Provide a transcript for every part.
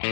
How's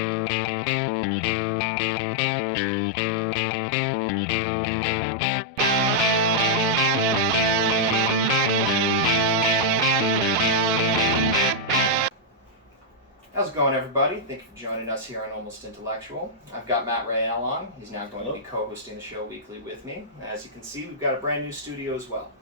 it going, everybody? Thank you for joining us here on Almost Intellectual. I've got Matt Rael on. He's now going to be co-hosting the show weekly with me. As you can see, we've got a brand new studio as well.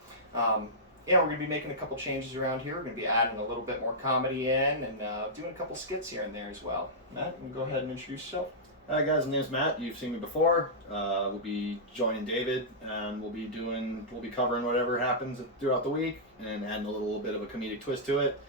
We're going to be making a couple changes around here. We're going to be adding a little bit more comedy in and doing a couple skits here and there as well. Matt, you can go ahead and introduce yourself. Hi guys, my name's Matt. You've seen me before. We'll be joining David, and we'll be covering whatever happens throughout the week, and adding a little bit of a comedic twist to it.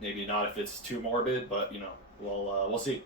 Maybe not if it's too morbid, but we'll see.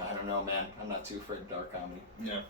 I don't know, man. I'm not too afraid of dark comedy. Yeah.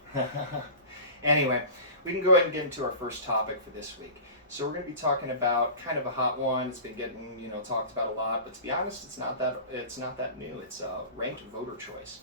Anyway, we can go ahead and get into our first topic for this week. So we're going to be talking about kind of a hot one. It's been getting talked about a lot, but to be honest, it's not that new. It's ranked voter choice.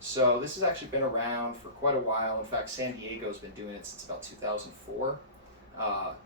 So this has actually been around for quite a while. In fact, San Diego's been doing it since about 2004,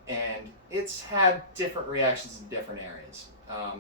and it's had different reactions in different areas.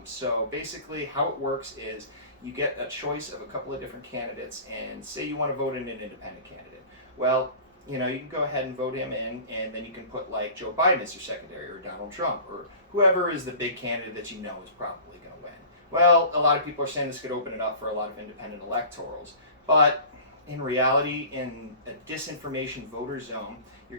So basically, how it works is you get a choice of a couple of different candidates, and say you want to vote in an independent candidate. Well, you can go ahead and vote him in, and then you can put like Joe Biden as your secondary, or Donald Trump, or whoever is the big candidate that you know is probably going to win. Well, a lot of people are saying this could open it up for a lot of independent electorals, but in reality, in a disinformation voter zone, you're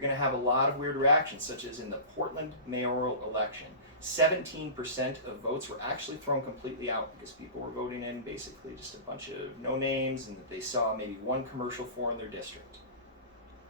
going to have a lot of weird reactions, such as in the Portland mayoral election. 17% of votes were actually thrown completely out because people were voting in basically just a bunch of no names, and that they saw maybe one commercial for in their district.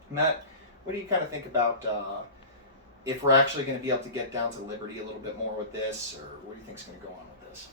Matt, what do you kind of think about if we're actually going to be able to get down to liberty a little bit more with this, or what do you think is going to go on with this?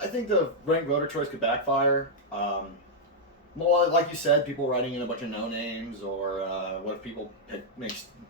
I think the ranked voter choice could backfire. Well, like you said, people writing in a bunch of no names, or what if people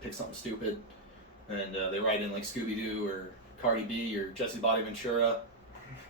pick something stupid, and they write in like Scooby-Doo or Cardi B or Jesse Body Ventura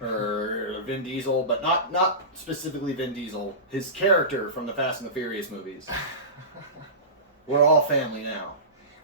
or Vin Diesel, but not specifically Vin Diesel, his character from the Fast and the Furious movies. We're all family now.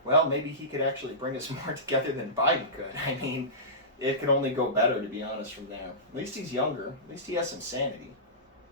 Well, maybe he could actually bring us more together than Biden could. I mean, it could only go better, to be honest, from there. At least he's younger. At least he has some sanity.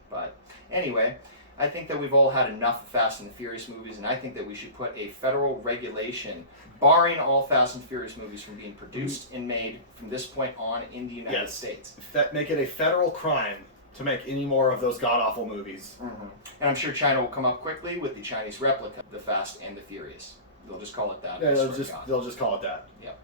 But anyway, I think that we've all had enough of Fast and the Furious movies, and I think that we should put a federal regulation barring all Fast and Furious movies from being produced and made from this point on in the United States. Make it a federal crime to make any more of those god-awful movies. Mm-hmm. And I'm sure China will come up quickly with the Chinese replica of the Fast and the Furious. They'll just call it that. Yeah, they'll just call it that. Yep.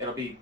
It'll be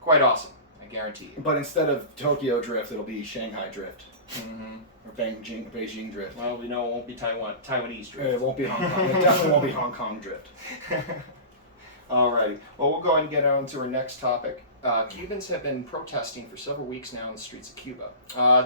quite awesome, I guarantee you. But instead of Tokyo Drift, it'll be Shanghai Drift. Mm-hmm. Or Beijing Drift. Well, we know it won't be Taiwanese Drift. It won't be Hong Kong. It definitely won't be Hong Kong Drift. Alrighty. Well, we'll go ahead and get on to our next topic. Cubans have been protesting for several weeks now in the streets of Cuba.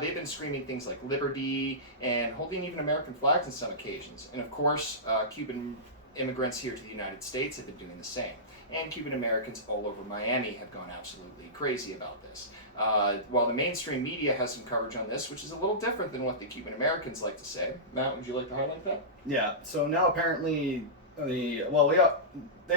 They've been screaming things like liberty and holding even American flags on some occasions. And of course, Cuban immigrants here to the United States have been doing the same. And Cuban Americans all over Miami have gone absolutely crazy about this. While the mainstream media has some coverage on this, which is a little different than what the Cuban Americans like to say. Matt, would you like to highlight that? Yeah, so now apparently they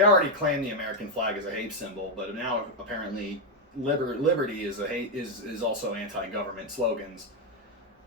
already claim the American flag as a hate symbol, but now apparently liberty is also anti-government slogans.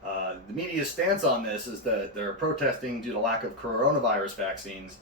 The media's stance on this is that they're protesting due to lack of coronavirus vaccines,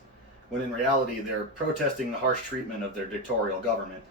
when in reality they're protesting the harsh treatment of their dictatorial government.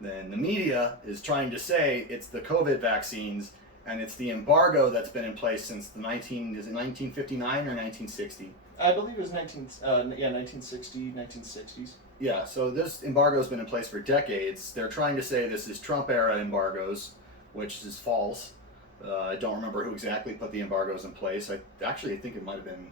Then the media is trying to say it's the COVID vaccines, and it's the embargo that's been in place since is it 1959 or 1960? I believe it was 1960, 1960s. Yeah, so this embargo has been in place for decades. They're trying to say this is Trump-era embargoes, which is false. I don't remember who exactly put the embargoes in place. I think it might have been...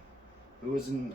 Who was in...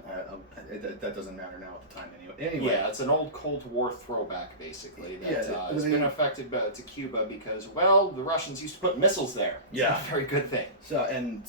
that doesn't matter now at the time anyway. Yeah, it's an old Cold War throwback, basically, that has been affected to Cuba because, well, the Russians used to put missiles there. It's not a very good thing. So, and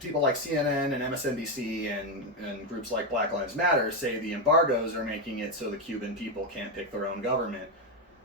people like CNN and MSNBC and groups like Black Lives Matter say the embargoes are making it so the Cuban people can't pick their own government,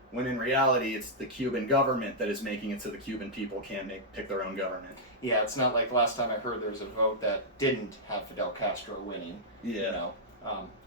when in reality it's the Cuban government that is making it so the Cuban people can't pick their own government. Yeah, it's not like last time I heard there was a vote that didn't have Fidel Castro winning. Yeah.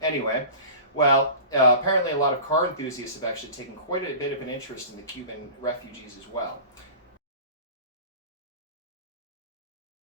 Anyway, well, apparently a lot of car enthusiasts have actually taken quite a bit of an interest in the Cuban refugees as well.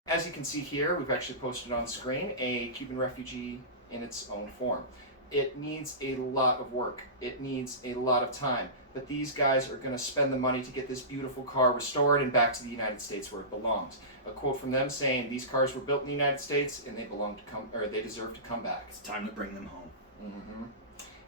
As you can see here, we've actually posted on screen a Cuban refugee in its own form. It needs a lot of work. It needs a lot of time. But these guys are going to spend the money to get this beautiful car restored and back to the United States where it belongs. A quote from them saying, "These cars were built in the United States and they deserve to come back." It's time to bring them home. Mm-hmm.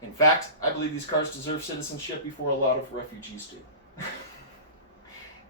In fact, I believe these cars deserve citizenship before a lot of refugees do.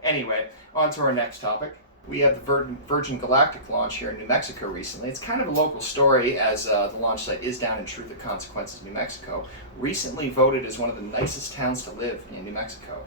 Anyway, on to our next topic. We had the Virgin Galactic launch here in New Mexico recently. It's kind of a local story as the launch site is down in Truth or Consequences, New Mexico. Recently voted as one of the nicest towns to live in New Mexico.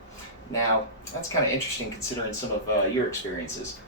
Now, that's kind of interesting considering some of your experiences.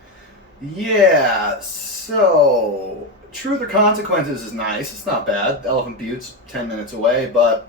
Yeah, so Truth or Consequences is nice. It's not bad. Elephant Butte's 10 minutes away, but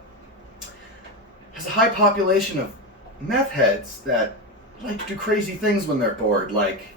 has a high population of meth heads that like to do crazy things when they're bored, like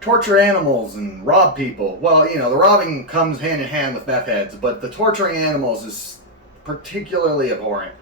torture animals and rob people. Well, you know, the robbing comes hand in hand with meth heads, but the torturing animals is particularly abhorrent.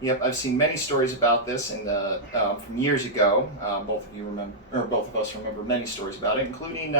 Yep, I've seen many stories about this, and from years ago. Both of us remember many stories about it, including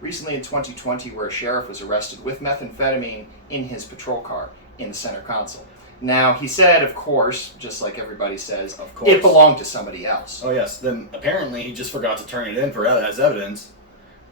recently in 2020, where a sheriff was arrested with methamphetamine in his patrol car in the center console. Now, he said, of course, just like everybody says, Of course. it belonged to somebody else. Oh yes, then apparently he just forgot to turn it in as evidence.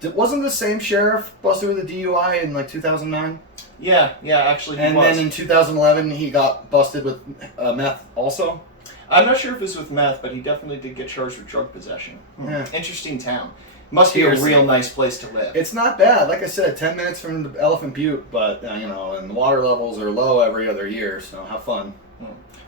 Wasn't the same sheriff busted with a DUI in like 2009? Yeah, actually he And was. then in 2011 he got busted with meth also? I'm not sure if it was with meth, but he definitely did get charged with drug possession. Yeah. Interesting town. Must be a Seriously. real nice place to live. It's not bad. Like I said, 10 minutes from the Elephant Butte, but, and the water levels are low every other year, so have fun.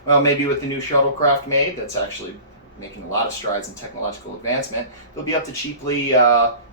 Well, maybe with the new shuttlecraft made, that's actually making a lot of strides in technological advancement, they'll be able to cheaply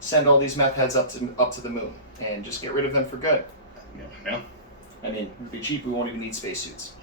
send all these meth heads up to the moon and just get rid of them for good. Yeah. I mean, it'd be cheap, we won't even need spacesuits.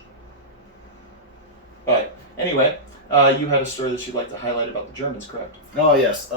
But anyway, you had a story that you'd like to highlight about the Germans, correct? Oh, yes.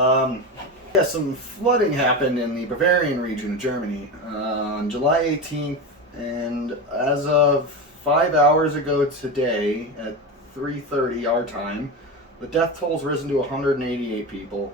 Some flooding happened in the Bavarian region of Germany on July 18th, and as of 5 hours ago today, at 3:30 our time, the death toll's risen to 188 people.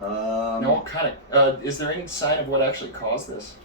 Now, what kind of, is there any sign of what actually caused this?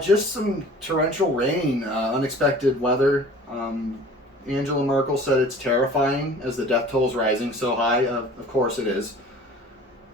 Just some torrential rain, unexpected weather. Angela Merkel said it's terrifying as the death toll is rising so high. Of course it is.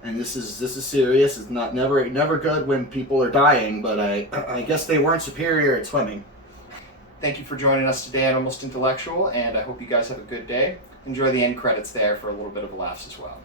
And this is serious. It's never good when people are dying, but I guess they weren't superior at swimming. Thank you for joining us today on Almost Intellectual, and I hope you guys have a good day. Enjoy the end credits there for a little bit of a laughs as well.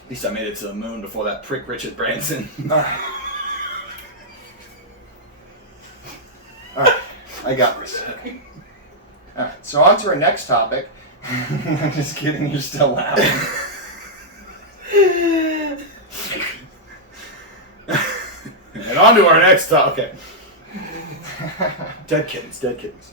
At least I made it to the moon before that prick Richard Branson. Alright, I got this. Okay. Alright, so on to our next topic. I'm just kidding, you're still laughing. And on to our next topic. Dead kittens.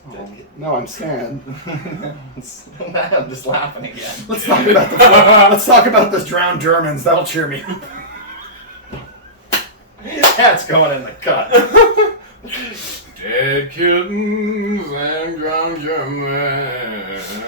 Oh. No, I'm sad. I'm just laughing again. Let's talk about this drowned Germans. That'll cheer me. That's going in the cut. Dead kittens and drowned Germans.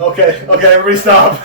Okay, everybody stop.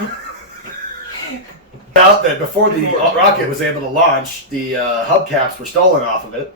Out that before the rocket was able to launch, the hubcaps were stolen off of it.